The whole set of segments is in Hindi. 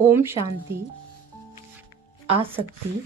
ओम शांति। आसक्ति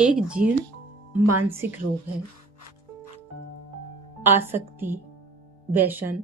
एक जीर्ण मानसिक रोग है। आसक्ति, व्यसन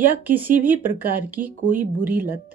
या किसी भी प्रकार की कोई बुरी लत,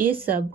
ये सब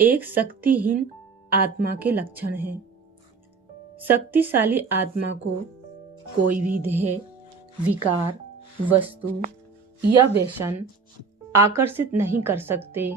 एक शक्तिहीन आत्मा के लक्षण हैं। शक्तिशाली आत्मा को कोई भी देह, विकार, वस्तु या व्यसन आकर्षित नहीं कर सकते,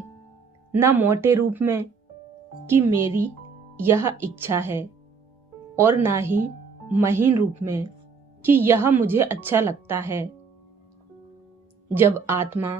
न मोटे रूप में कि मेरी यह इच्छा है, और ना ही महीन रूप में कि यह मुझे अच्छा लगता है। जब आत्मा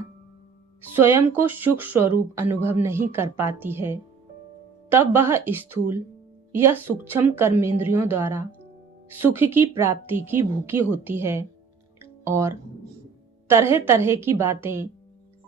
स्वयं को सुख स्वरूप अनुभव नहीं कर पाती है, तब वह स्थूल या सूक्ष्म कर्मेंद्रियों द्वारा सुख की प्राप्ति की भूखी होती है और तरह तरह की बातें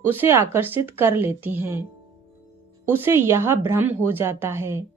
उसे आकर्षित कर लेती हैं। उसे यह भ्रम हो जाता है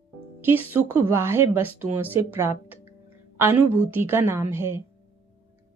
कि सुख बाह्य वस्तुओं से प्राप्त अनुभूति का नाम है।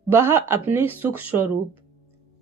वह अपने सुख स्वरूप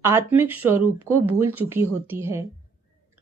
आत्मिक स्वरूप को भूल चुकी होती है।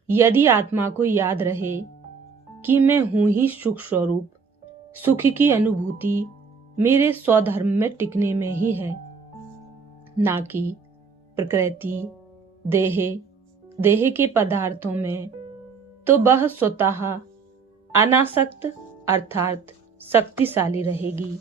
यदि आत्मा को याद रहे कि मैं हूं ही सुख स्वरूप, सुख की अनुभूति मेरे स्वधर्म में टिकने में ही है, ना कि प्रकृति, देह के पदार्थों में, तो वह स्वतः अनासक्त अर्थात शक्तिशाली रहेगी।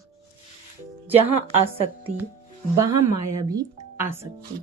जहां आसक्ति वहां माया भी आसक्ति।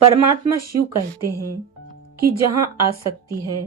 परमात्मा शिव कहते हैं कि जहां आसक्ति है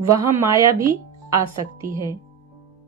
वहां माया भी आसक्ति है।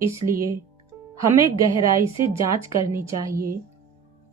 इसलिए हमें गहराई से जांच करनी चाहिए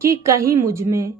कि कहीं मुझ में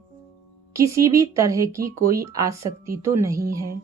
किसी भी तरह की कोई आसक्ति तो नहीं है।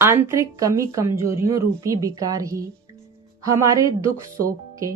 आंतरिक कमी कमजोरियों रूपी विकार ही हमारे दुख शोक के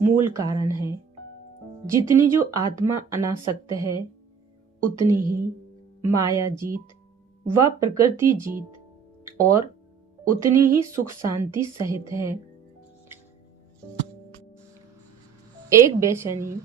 मूल कारण है। जितनी जो आत्मा अनासक्त है, उतनी ही माया जीत व प्रकृति जीत और उतनी ही सुख शांति सहित है। एक व्यसनी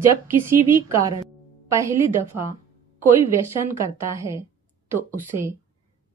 जब किसी भी कारण पहली दफा कोई व्यसन करता है, तो उसे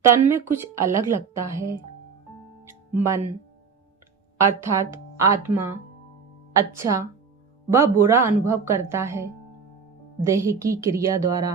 तन में कुछ अलग लगता है। मन अर्थात आत्मा अच्छा व बुरा अनुभव करता है। देह की क्रिया द्वारा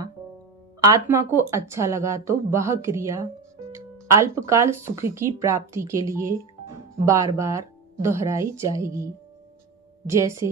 आत्मा को अच्छा लगा तो वह क्रिया अल्पकाल सुख की प्राप्ति के लिए बार बार दोहराई जाएगी। जैसे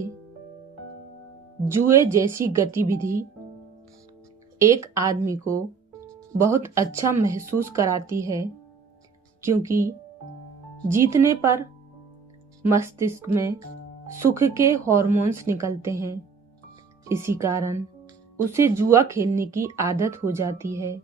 जुए जैसी गतिविधि एक आदमी को बहुत अच्छा महसूस कराती है, क्योंकि जीतने पर मस्तिष्क में सुख के हार्मोन्स निकलते हैं। इसी कारण उसे जुआ खेलने की आदत हो जाती है,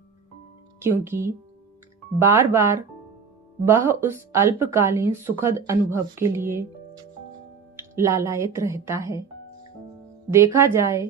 क्योंकि बार बार वह उस अल्पकालीन सुखद अनुभव के लिए लालायित रहता है। देखा जाए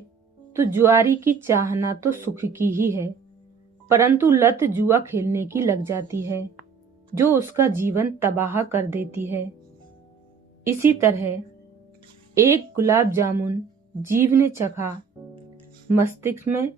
तो जुआरी की चाहना तो सुख की ही है, परंतु लत जुआ खेलने की लग जाती है, जो उसका जीवन तबाह कर देती है। इसी तरह एक गुलाब जामुन जीव ने चखा, मस्तिष्क में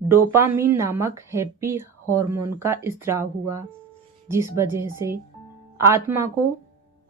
डोपामीन नामक हैप्पी हार्मोन का स्राव हुआ, जिस वजह से आत्मा को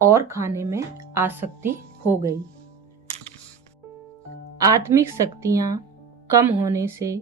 और खाने में आसक्ति हो गई। आत्मिक शक्तियां कम होने से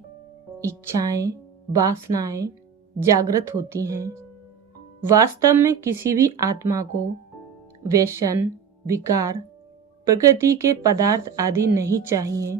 इच्छाएं, वासनाएं जागृत होती हैं। वास्तव में किसी भी आत्मा को व्यसन, विकार, प्रकृति के पदार्थ आदि नहीं चाहिए,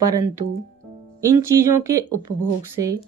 परंतु इन चीजों के उपभोग से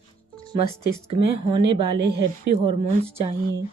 मस्तिष्क में होने वाले हैप्पी हार्मोन्स चाहिए।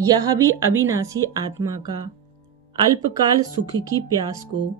यह भी अविनाशी आत्मा का अल्पकाल सुख की प्यास को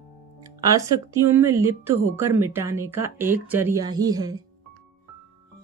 आसक्तियों में लिप्त होकर मिटाने का एक जरिया ही है।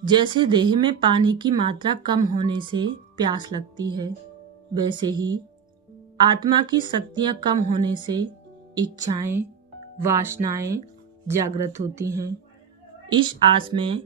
जैसे देह में पानी की मात्रा कम होने से प्यास लगती है, वैसे ही आत्मा की शक्तियां कम होने से इच्छाएं, वासनाएं जागृत होती हैं, इस आस में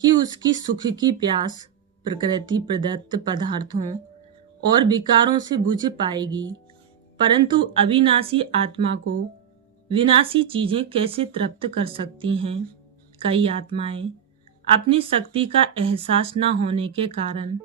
कि उसकी सुख की प्यास प्रकृति प्रदत्त पदार्थों और विकारों से बुझ पाएगी। परंतु अविनाशी आत्मा को विनाशी चीजें कैसे तृप्त कर सकती हैं? कई आत्माएं अपनी शक्ति का एहसास न होने के कारण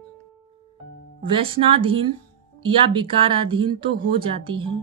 व्यसनाधीन या विकाराधीन तो हो जाती हैं,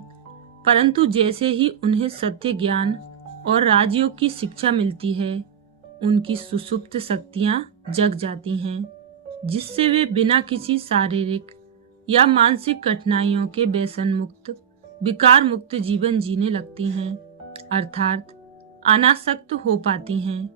परंतु जैसे ही उन्हें सत्य ज्ञान और राजयोग की शिक्षा मिलती है, उनकी सुषुप्त शक्तियां जग जाती हैं, जिससे वे बिना किसी शारीरिक या मानसिक कठिनाइयों के व्यसन मुक्त, विकार मुक्त जीवन जीने लगती हैं, अर्थात अनासक्त हो पाती हैं।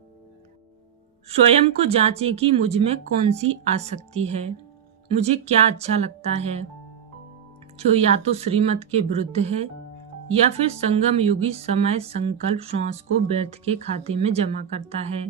स्वयं को जांचें कि मुझ में कौन सी आसक्ति है, मुझे क्या अच्छा लगता है, जो या तो श्रीमत के विरुद्ध है या फिर संगम युगी समय संकल्प श्वास को व्यर्थ के खाते में जमा करता है।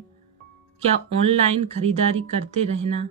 क्या ऑनलाइन खरीदारी करते रहना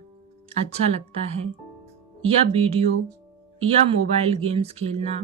अच्छा लगता है, या वीडियो या मोबाइल गेम्स खेलना,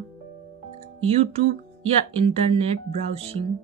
यूट्यूब या इंटरनेट ब्राउजिंग।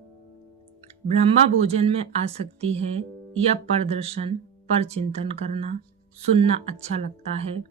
ब्रह्मा भोजन में आसक्ति है या प्रदर्शन पर चिंतन करना, सुनना अच्छा लगता है।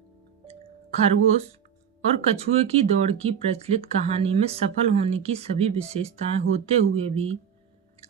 खरगोश और कछुए की दौड़ की प्रचलित कहानी में सफल होने की सभी विशेषताएं होते हुए भी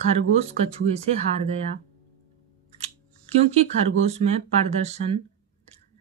खरगोश कछुए से हार गया, क्योंकि खरगोश में प्रदर्शन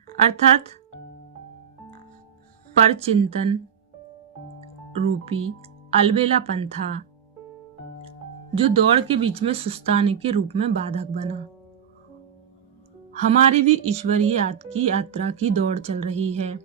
अर्थात परचिंतन रूपी अलबेलापन था, जो दौड़ के बीच में सुस्ताने के रूप में बाधक बना। हमारी भी ईश्वरीय की यात्रा की दौड़ चल रही है।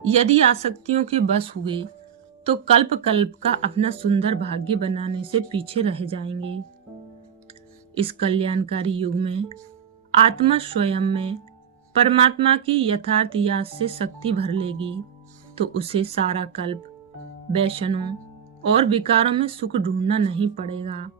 यदि आसक्तियों के बस हुए तो कल्प कल्प का अपना सुंदर भाग्य बनाने से पीछे रह जाएंगे। इस कल्याणकारी युग में आत्मा स्वयं में परमात्मा की यथार्थ याद से शक्ति भर लेगी, तो उसे सारा कल्प व्यसनों और विकारों में सुख ढूंढना नहीं पड़ेगा।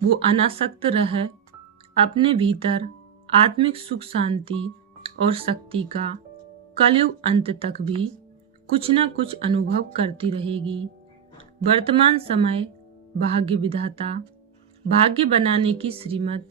वो अनासक्त रह अपने भीतर आत्मिक सुख, शांति और शक्ति का कलयुग अंत तक भी कुछ न कुछ अनुभव करती रहेगी। वर्तमान समय भाग्य विधाता भाग्य बनाने की श्रीमत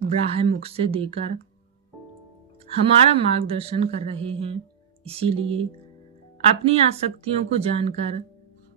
ब्राह्म मुख से देकर हमारा मार्गदर्शन कर रहे हैं। इसीलिए अपनी आसक्तियों को जानकर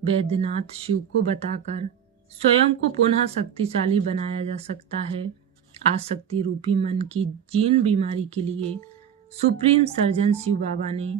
वैद्यनाथ शिव को बताकर स्वयं को पुनः शक्तिशाली बनाया जा सकता है। आसक्ति रूपी मन की जीर्ण बीमारी के लिए सुप्रीम सर्जन शिव बाबा ने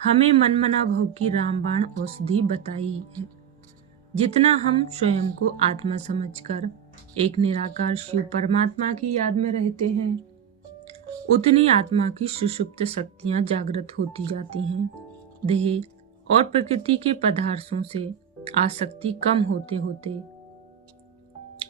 हमें मनमना भव की रामबाण औषधि बताई है। जितना हम स्वयं को आत्मा समझकर एक निराकार शिव परमात्मा की याद में रहते हैं, उतनी आत्मा की सुषुप्त शक्तियां जागृत होती जाती हैं। देह और प्रकृति के पदार्थों से आसक्ति कम होते होते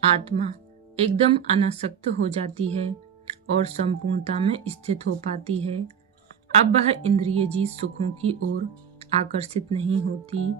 आत्मा एकदम अनासक्त हो जाती है और संपूर्णता में स्थित हो पाती है। अब वह इंद्रिय जीत सुखों की ओर आकर्षित नहीं होती,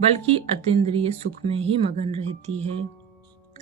बल्कि अतीन्द्रिय सुख में ही मगन रहती है।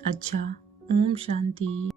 अच्छा, ओम शांति।